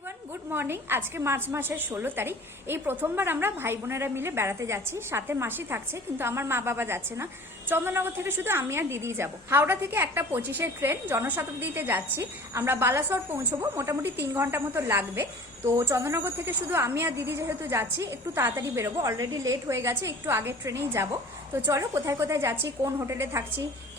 Everyone, good morning. আজকে March মাসের 16 তারিখ। এই প্রথমবার আমরা ভাই বোনেরা মিলে বেড়াতে যাচ্ছি। সাথে মাসি থাকছে, কিন্তু আমার মা বাবা যাচ্ছে না। চন্দননগর থেকে শুধু আমি আর দিদি যাব। হাওড়া থেকে 1:25-এর ট্রেন জনশতাব্দীতে যাচ্ছি। আমরা বালাসর পৌঁছবো, মোটামুটি 3 ঘন্টা মতো লাগবে। তো চন্দননগর থেকে শুধু আমি আর দিদি যেহেতু যাচ্ছি, একটু তাড়াতাড়ি বেরোবো। অলরেডি লেট হয়ে গেছে, একটু আগের ট্রেনেই যাব। তো চলো, কোথায় কোথায় যাচ্ছি, কোন হোটেলে থাকছি,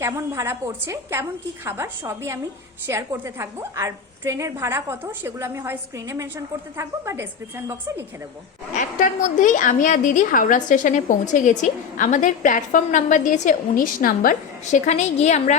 কেমন ভাড়া পড়ছে, কেমন কি খাবার, সবই আমি শেয়ার করতে থাকবো। আর ট্রেনের ভাড়া কত সেগুলো আমি হয় স্ক্রিনে মেনশন করতে থাকবো বা ডেসক্রিপশন বক্সে লিখে দেবো। একটার মধ্যেই আমি আর দিদি হাওড়া স্টেশনে পৌঁছে গেছি। আমাদের প্ল্যাটফর্ম নাম্বার দিয়েছে 19 নাম্বার। সেখানেই গিয়ে আমরা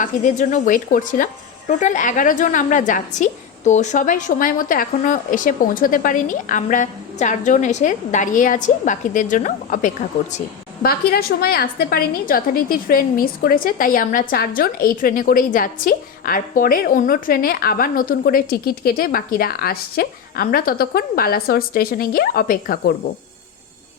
বাকিদের জন্য ওয়েট করছিলাম। টোটাল 11 জন আমরা যাচ্ছি। তো সবাই সময় মতো এখনও এসে পৌঁছতে পারিনি। আমরা 4 জন এসে দাঁড়িয়ে আছি, বাকিদের জন্য অপেক্ষা করছি। বাকিরা সময় আসতে পারেনি, যথারীতি ট্রেন মিস করেছে, তাই আমরা 4 জন এই ট্রেনে করেই যাচ্ছি। আর পরের অন্য ট্রেনে আবার নতুন করে টিকিট কেটে বাকিরা আসছে। আমরা ততক্ষণ বালাসর স্টেশনে গিয়ে অপেক্ষা করব।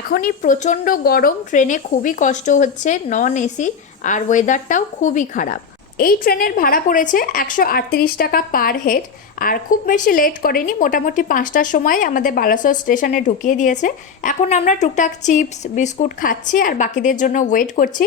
এখনই প্রচণ্ড গরম, ট্রেনে খুবই কষ্ট হচ্ছে, নন এসি, আর ওয়েদারটাও খুবই খারাপ। এই ট্রেনের ভাড়া পড়েছে 138 টাকা পার হেড। আর খুব বেশি লেট করেনি, মোটামুটি 5টার সময় আমাদের বালাসর স্টেশনে ঢুকিয়ে দিয়েছে। এখন আমরা টুকটাক চিপস বিস্কুট খাচ্ছি আর বাকিদের জন্য ওয়েট করছি।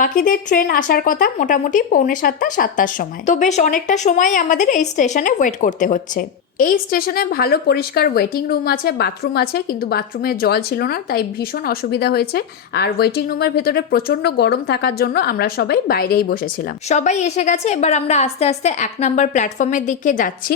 বাকিদের ট্রেন আসার কথা মোটামুটি 6:45 7টার সময়। তো বেশ অনেকটা সময় আমাদের এই স্টেশনে ওয়েট করতে হচ্ছে। এই স্টেশনে ভালো পরিষ্কার ওয়েটিং রুম আছে, বাথরুম আছে, কিন্তু বাথরুমে জল ছিল না, তাই ভীষণ অসুবিধা হয়েছে। আর ওয়েটিং রুমের ভেতরে প্রচণ্ড গরম থাকার জন্য আমরা সবাই বাইরেই বসেছিলাম। সবাই এসে গেছে, এবার আমরা আস্তে আস্তে 1 নম্বর প্ল্যাটফর্মের দিকে যাচ্ছি।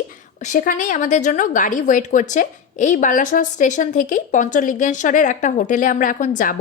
সেখানেই আমাদের জন্য গাড়ি ওয়েট করছে। এই বালাসর স্টেশন থেকেই পঞ্চলিঙ্গেশ্বরের একটা হোটেলে আমরা এখন যাব।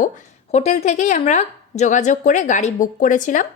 হোটেল থেকেই আমরা যোগাযোগ করে গাড়ি বুক করেছিলাম।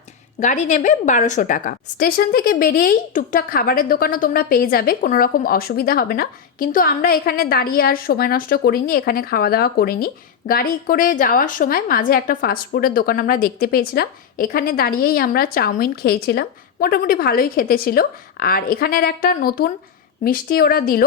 গাড়ি নেবে 1200 টাকা। স্টেশন থেকে বেরিয়েই টুকটাক খাবারের দোকানও তোমরা পেয়ে যাবে, কোনো রকম অসুবিধা হবে না। কিন্তু আমরা এখানে দাঁড়িয়ে আর সময় নষ্ট করিনি, এখানে খাওয়া দাওয়া করিনি। গাড়ি করে যাওয়ার সময় মাঝে একটা ফাস্টফুডের দোকান আমরা দেখতে পেয়েছিলাম। এখানে দাঁড়িয়েই আমরা চাউমিন খেয়েছিলাম, মোটামুটি ভালোই খেতে ছিল। আর এখানের একটা নতুন মিষ্টি ওরা দিল,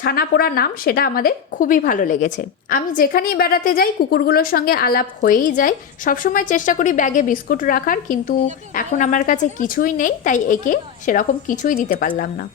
ছানাপোড়া নাম, সেটা আমাদের খুবই ভালো লেগেছে। আমি যেখানেই বেড়াতে যাই কুকুরগুলোর সঙ্গে আলাপ হয়েই যায়। সবসময় চেষ্টা করি ব্যাগে বিস্কুট রাখার, কিন্তু এখন আমার কাছে কিছুই নেই, তাই একে সেরকম কিছুই দিতে পারলাম না।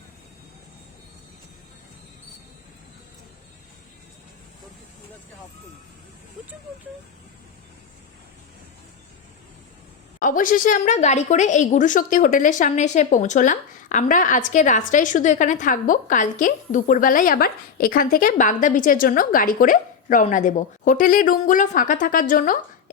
অবশেষে আমরা গাড়ি করে এই গুরুশক্তি হোটেলের সামনে এসে পৌঁছলাম। আমরা আজকে রাতটাই শুধু এখানে থাকবো, কালকে দুপুরবেলায় আবার এখান থেকে বাগদা বিচের জন্য গাড়ি করে রওনা দেব। হোটেলের রুমগুলো ফাঁকা থাকার জন্য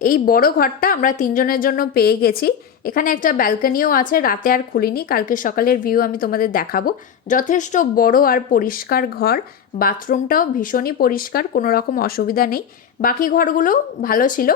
এই বড় ঘরটা আমরা 3 জনের জন্য পেয়ে গেছি। এখানে একটা ব্যালকনিও আছে, রাতে আর খুলিনি, কালকে সকালের ভিউ আমি তোমাদের দেখাবো। যথেষ্ট বড় আর পরিষ্কার ঘর, বাথরুমটাও ভীষণই পরিষ্কার, কোনো রকম অসুবিধা নেই। বাকি ঘরগুলো ভালো ছিল,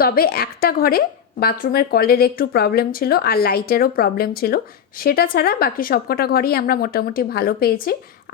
তবে একটা ঘরে বাথরুমের কলের একটু প্রবলেম ছিল আর লাইটেরও প্রবলেম ছিল। সেটা ছাড়া বাকি সবকটা ঘরই আমরা মোটামুটি ভালো পেয়েছি,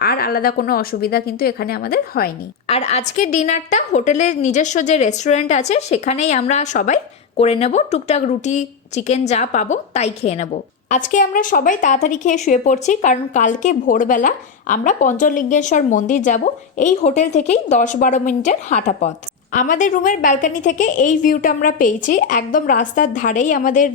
আর আলাদা কোনো অসুবিধা কিন্তু এখানে আমাদের হয়নি। আর আজকের ডিনারটা হোটেলের নিজস্ব যে রেস্টুরেন্ট আছে সেখানেই আমরা সবাই করে নেব। টুকটাক রুটি চিকেন যা পাবো তাই খেয়ে নেব। আজকে আমরা সবাই তাড়াতাড়ি খেয়ে শুয়ে পড়ছি, কারণ কালকে ভোরবেলা আমরা পঞ্চলিঙ্গেশ্বর মন্দির যাব। এই হোটেল থেকেই 10-12 মিনিটের হাঁটা পথ। আমাদের রুমের ব্যালকনি থেকে এই ভিউটা আমরা পেয়েছি, একদম রাস্তার ধারেই আমাদের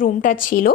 রুমটা ছিল।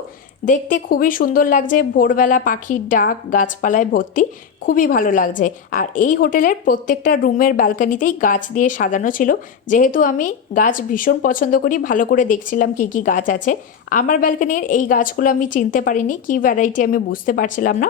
দেখতে খুবই সুন্দর লাগছে, ভোরবেলা পাখির ডাক, গাছপালায় ভর্তি, খুবই ভালো লাগছে। আর এই হোটেলের প্রত্যেকটা রুমের ব্যালকনিতেই গাছ দিয়ে সাজানো ছিল। যেহেতু আমি গাছ ভীষণ পছন্দ করি, ভালো করে দেখছিলাম কি কি গাছ আছে। আমার ব্যালকনির এই গাছগুলো আমি চিনতে পারিনি, কি ভ্যারাইটি আমি বুঝতে পারছিলাম না।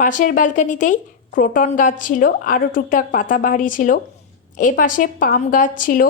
পাশের ব্যালকনিতেই ক্রোটন গাছ ছিল, আরও টুকটাক পাতাবাহারি ছিল। এ পাশে পাম গাছ ছিল,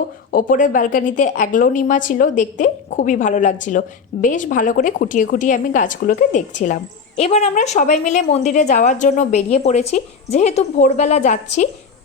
ওপরের ব্যালকনিতে অ্যাগ্লোনিমা ছিল, দেখতে খুবই ভালো লাগছিল। বেশ ভালো করে খুঁটিয়ে খুঁটিয়ে আমি গাছগুলোকে দেখছিলাম। এবার আমরা সবাই মিলে মন্দিরে যাওয়ার জন্য বেরিয়ে পড়েছি। যেহেতু ভোরবেলা যাচ্ছি,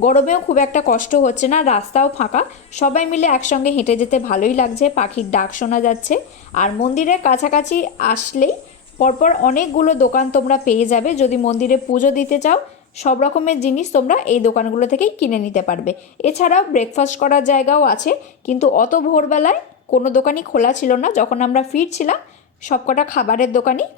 গরমেও খুব একটা কষ্ট হচ্ছে না, রাস্তাও ফাঁকা, সবাই মিলে একসঙ্গে হেঁটে যেতে ভালোই লাগছে, পাখির ডাক শোনা যাচ্ছে। আর মন্দিরের কাছাকাছি আসলেই পরপর অনেকগুলো দোকান তোমরা পেয়ে যাবে। যদি মন্দিরে পুজো দিতে চাও, সব রকমের জিনিস তোমরা এই দোকানগুলো থেকেই কিনে নিতে পারবে। এছাড়াও ব্রেকফাস্ট করার জায়গাও আছে, কিন্তু অত ভোরবেলায় কোনো দোকানই খোলা ছিল না। যখন আমরা ফিরছিলাম সবকটা খাবারের দোকানই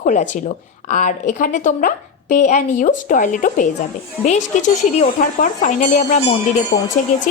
খোলা ছিল। আর এখানে তোমরা পে অ্যান্ড ইউজ টয়লেটও পেয়ে যাবে। বেশ কিছু সিঁড়ি ওঠার পর ফাইনালি আমরা মন্দিরে পৌঁছে গেছি।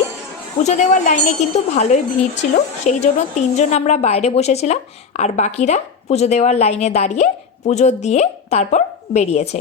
পুজো দেওয়ার লাইনে কিন্তু ভালোই ভিড় ছিল, সেই জন্য 3 জন আমরা বাইরে বসেছিলাম, আর বাকিরা পুজো দেওয়ার লাইনে দাঁড়িয়ে পুজো দিয়ে তারপর বেরিয়েছে।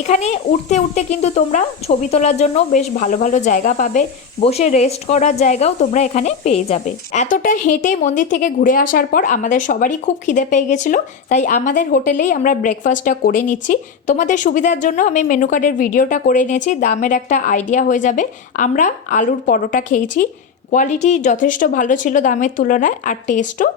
এখানে উঠতে উঠতে কিন্তু তোমরা ছবি তোলার জন্য বেশ ভালো ভালো জায়গা পাবে, বসে রেস্ট করার জায়গাও তোমরা এখানে পেয়ে যাবে। এতটা হেঁটে মন্দির থেকে ঘুরে আসার পর আমাদের সবারই খুব খিদে পেয়ে গেছিলো, তাই আমাদের হোটেলেই আমরা ব্রেকফাস্টটা করে নিচ্ছি। তোমাদের সুবিধার জন্য আমি মেনু কার্ডের ভিডিওটা করে নিয়েছি, দামের একটা আইডিয়া হয়ে যাবে। আমরা আলুর পরোটা খেয়েছি, কোয়ালিটি যথেষ্ট ভালো ছিল দামের তুলনায়, আর টেস্টও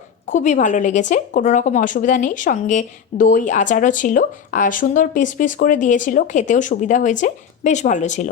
খুবই ভালো লেগেছে, কোনো রকম অসুবিধা নেই। সঙ্গে দই আচারও ছিল, আর সুন্দর পিস পিস করে দিয়েছিল, খেতেও সুবিধা হয়েছে, বেশ ভালো ছিল।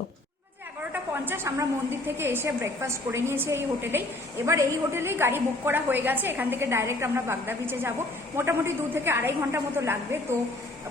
11:50 আমরা মন্দির থেকে এসে ব্রেকফাস্ট করে নিয়েছি এই হোটেলেই। এবার এই হোটেলেই গাড়ি বুক করা হয়ে গেছে, এখান থেকে ডাইরেক্ট আমরা বাগদা বিচে যাব। মোটামুটি 2 থেকে 2.5 ঘন্টা মতো লাগবে। তো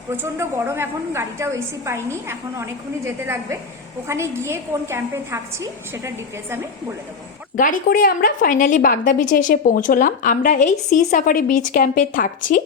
প্রচণ্ড গরম, এখন গাড়িটাও এসি পাইনি, এখন অনেকক্ষণই যেতে লাগবে। ওখানে গিয়ে কোন ক্যাম্পে থাকছি সেটা ডিটেলস আমি বলে দেবো। গাড়ি করে আমরা ফাইনালি বাগদা বিচে এসে পৌঁছলাম। আমরা এই সি সাফারি বিচ ক্যাম্পে থাকছি।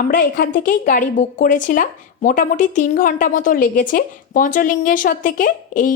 আমরা এখান থেকেই গাড়ি বুক করেছিলাম, মোটামুটি 3 ঘন্টা মতো লেগেছে। পঞ্চলিঙ্গেশ্বর থেকে এই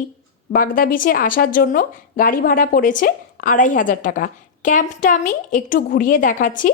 বাগদা বিচে আসার জন্য গাড়ি ভাড়া পড়েছে 2500 টাকা। ক্যাম্পটা আমি একটু ঘুরিয়ে দেখাচ্ছি।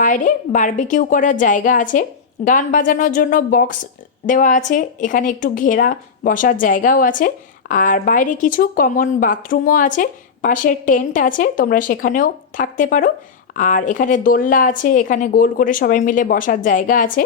বাইরে বারবিকিউ করার জায়গা আছে, গান বাজানোর জন্য বক্স দেওয়া আছে, এখানে একটু ঘেরা বসার জায়গাও আছে, আর বাইরে কিছু কমন বাথরুমও আছে, পাশে টেন্ট আছে, তোমরা সেখানেও থাকতে পারো। আর এখানে দোলনা আছে, এখানে গোল করে সবাই মিলে বসার জায়গা আছে।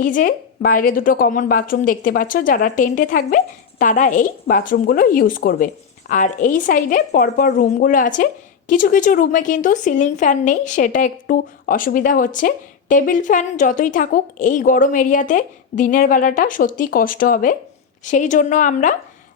এই যে বাইরে দুটো কমন বাথরুম দেখতে পাচ্ছ, যারা টেন্টে থাকবে তারা এই বাথরুমগুলো ইউজ করবে। আর এই সাইডে পরপর রুমগুলো আছে, কিছু কিছু রুমে কিন্তু সিলিং ফ্যান নেই, সেটা একটু অসুবিধা হচ্ছে। টেবিল ফ্যান যতই থাকুক এই গরম এরিয়াতে দিনের বেলাটা সত্যি কষ্ট হবে, সেই জন্য আমরা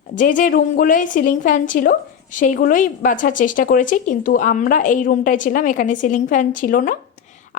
যে রুমগুলোয় সিলিং ফ্যান ছিল সেইগুলোই বাছার চেষ্টা করেছি, কিন্তু আমরা এই রুমটায় ছিলাম, এখানে সিলিং ফ্যান ছিল না।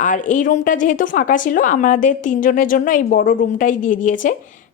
আর এই রুমটা যেহেতু ফাঁকা ছিল, আমাদের 3 জনের জন্য এই বড় রুমটাই দিয়ে দিয়েছে।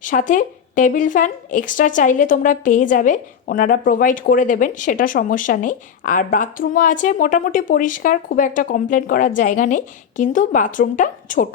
সাথে টেবিল ফ্যান এক্সট্রা চাইলে তোমরা পেয়ে যাবে, ওনারা প্রোভাইড করে দেবেন, সেটা সমস্যা নেই। আর বাথরুমও আছে, মোটামুটি পরিষ্কার, খুব একটা কমপ্লেন করার জায়গা নেই, কিন্তু বাথরুমটা ছোট।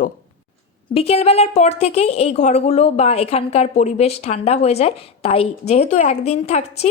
বিকেলবেলার পর থেকেই এই ঘরগুলো বা এখানকার পরিবেশ ঠান্ডা হয়ে যায়, তাই যেহেতু একদিন থাকছি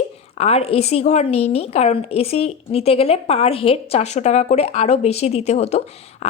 আর এসি ঘর নিইনি, কারণ এসি নিতে গেলে পার হেড 400 টাকা করে আরও বেশি দিতে হতো।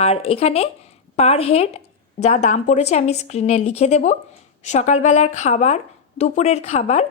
আর এখানে পার হেড যা দাম পড়েছে আমি স্ক্রিনে লিখে দেব। সকালবেলার খাবার, দুপুরের খাবার,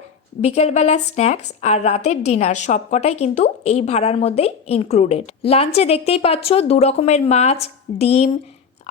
বিকেলবেলা স্ন্যাক্স আর রাতের ডিনার সবকটাই কিন্তু এই ভাড়ার মধ্যেই ইনক্লুডেড। লাঞ্চে দেখতেই পাচ্ছ 2 রকমের মাছ, ডিম,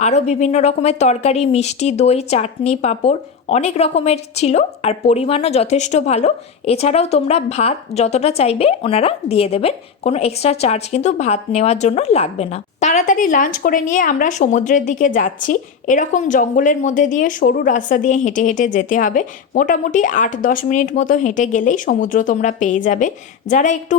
আরও বিভিন্ন রকমের তরকারি, মিষ্টি, দই, চাটনি, পাঁপড়, অনেক রকমের ছিল, আর পরিমাণও যথেষ্ট ভালো। এছাড়াও তোমরা ভাত যতটা চাইবে ওনারা দিয়ে দেবেন, কোনো এক্সট্রা চার্জ কিন্তু ভাত নেওয়ার জন্য লাগবে না। তাড়াতাড়ি লাঞ্চ করে নিয়ে আমরা সমুদ্রের দিকে যাচ্ছি। এরকম জঙ্গলের মধ্যে দিয়ে সরু রাস্তা দিয়ে হেঁটে হেঁটে যেতে হবে, মোটামুটি 8-10 মিনিট মতো হেঁটে গেলেই সমুদ্র তোমরা পেয়ে যাবে। যারা একটু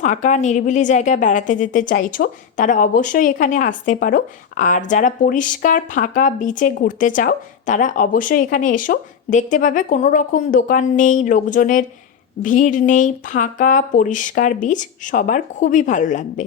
ফাঁকা নিরিবিলি জায়গায় বেড়াতে যেতে চাইছো তারা অবশ্যই এখানে আসতে পারো, আর যারা পরিষ্কার ফাঁকা বিচে ঘুরতে চাও তারা অবশ্যই এখানে এসো। দেখতে পাবে কোনো রকম দোকান নেই, লোকজনের ভিড় নেই, ফাঁকা পরিষ্কার বিচ, সবার খুবই ভালো লাগবে।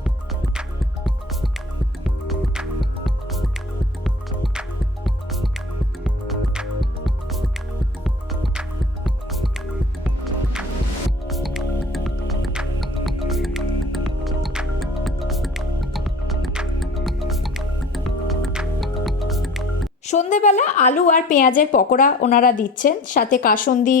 সন্ধেবেলা আলু আর পেঁয়াজের পকোড়া ওনারা দিচ্ছেন, সাথে কাসুন্দি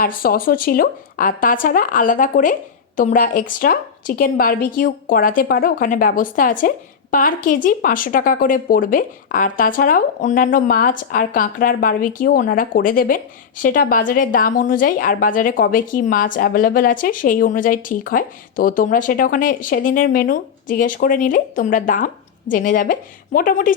আর সসও ছিল। আর তাছাড়া আলাদা করে তোমরা এক্সট্রা চিকেন বারবিকিউ করাতে পারো, ওখানে ব্যবস্থা আছে। পার কেজি 500 টাকা করে পড়বে। আর তাছাড়াও অন্যান্য মাছ আর কাঁকড়ার বারবিকিউ ওনারা করে দেবেন, সেটা বাজারের দাম অনুযায়ী আর বাজারে কবে কি মাছ অ্যাভেলেবেল আছে সেই অনুযায়ী ঠিক হয়। তো তোমরা সেটা ওখানে সেদিনের মেনু জিজ্ঞেস করে নিলে তোমরা দাম জেনে যাবে। মোটামুটি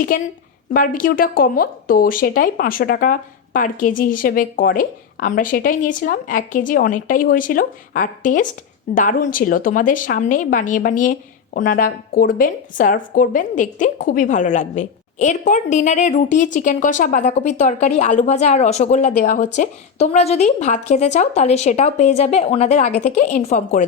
চিকেন বারবিকিউটা কমন, তো সেটাই 500 টাকা পার কেজি হিসেবে করে। আমরা সেটাই নিয়েছিলাম, 1 কেজি অনেকটাই হয়েছিল, আর টেস্ট দারুণ ছিল। তোমাদের সামনেই বানিয়ে বানিয়ে ওনারা করবেন, সার্ভ করবেন, দেখতে খুবই ভালো লাগবে। এরপর ডিনারে রুটি, চিকেন কষা, বাঁধাকপির তরকারি, আলু ভাজা আর রসগোল্লা দেওয়া হচ্ছে। তোমরা যদি ভাত খেতে চাও তাহলে সেটাও পেয়ে যাবে, ওনাদের আগে থেকে ইনফর্ম করে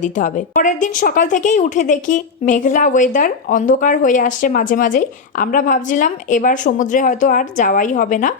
দিতে হবে। পরের দিন সকাল থেকেই উঠে দেখি মেঘলা ওয়েদার, অন্ধকার হয়ে আসছে মাঝে মাঝেই। আমরা ভাবছিলাম এবার সমুদ্রে হয়তো আর যাওয়াই হবে না,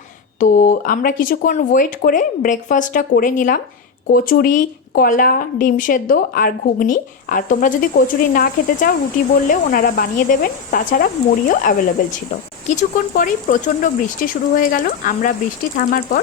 তো আমরা কিছুক্ষণ ওয়েট করে ব্রেকফাস্টটা করে নিলাম। কচুরি, কলা, ডিম সেদ্ধ আর ঘুগনি। আর তোমরা যদি কচুরি না খেতে চাও রুটি বললেও ওনারা বানিয়ে দেবেন, তাছাড়া মুড়িও অ্যাভেলেবেল ছিল। কিছুক্ষণ পরেই প্রচণ্ড বৃষ্টি শুরু হয়ে গেল। আমরা বৃষ্টি থামার পর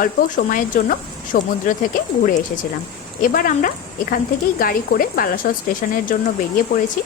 অল্প সময়ের জন্য সমুদ্র থেকে ঘুরে এসেছিলাম। এবার আমরা এখান থেকেই গাড়ি করে বালাসর স্টেশনের জন্য বেরিয়ে পড়েছি।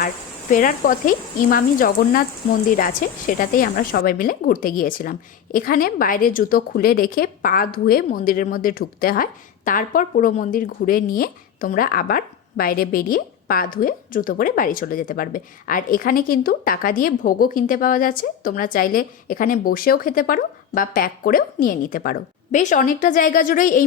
আর ফেরার পথেই ইমামি জগন্নাথ মন্দির আছে, সেটাতেই আমরা সবাই মিলে ঘুরতে গিয়েছিলাম। এখানে বাইরে জুতো খুলে রেখে পা ধুয়ে মন্দিরের মধ্যে ঢুকতে হয়, তারপর পুরো মন্দির ঘুরে নিয়ে তোমরা আবার বাইরে বেরিয়ে পা ধুয়ে জুতো পরে বাড়ি চলে যেতে পারবে। আর এখানে কিন্তু টাকা দিয়ে ভোগও কিনতে পাওয়া যাচ্ছে, তোমরা চাইলে এখানে বসেও খেতে পারো বা প্যাক করেও নিয়ে নিতে পারো। বেশ অনেকটা জায়গা জুড়েই এই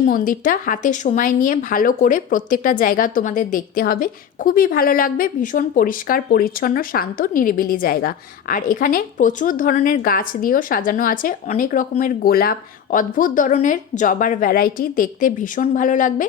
মন্দিরটা, হাতে সময় নিয়ে ভালো করে প্রত্যেকটা জায়গা তোমাদের দেখতে হবে, খুবই ভালো লাগবে। ভীষণ পরিষ্কার পরিচ্ছন্ন, শান্ত, নিরিবিলি জায়গা। আর এখানে প্রচুর ধরনের গাছ দিয়েও সাজানো আছে, অনেক রকমের গোলাপ, অদ্ভুত ধরনের জবার ভ্যারাইটি, দেখতে ভীষণ ভালো লাগবে।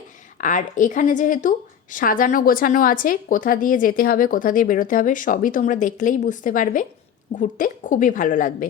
আর এখানে যেহেতু সাজানো গোছানো আছে, কোথা দিয়ে যেতে হবে, কোথা দিয়ে বেরোতে হবে সবই তোমরা দেখলেই বুঝতে পারবে। ঘুরতে খুবই ভালো লাগবে।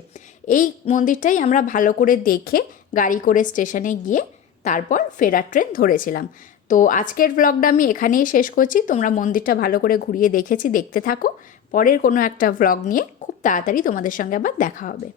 এই মন্দিরটাই আমরা ভালো করে দেখে গাড়ি করে স্টেশনে গিয়ে তারপর ফেরার ট্রেন ধরেছিলাম। তো আজকের ব্লগটা আমি এখানেই শেষ করছি। তোমরা মন্দিরটা ভালো করে ঘুরিয়ে দেখতে থাকো। পরের কোনো একটা ব্লগ নিয়ে খুব তাড়াতাড়ি তোমাদের সঙ্গে আবার দেখা হবে।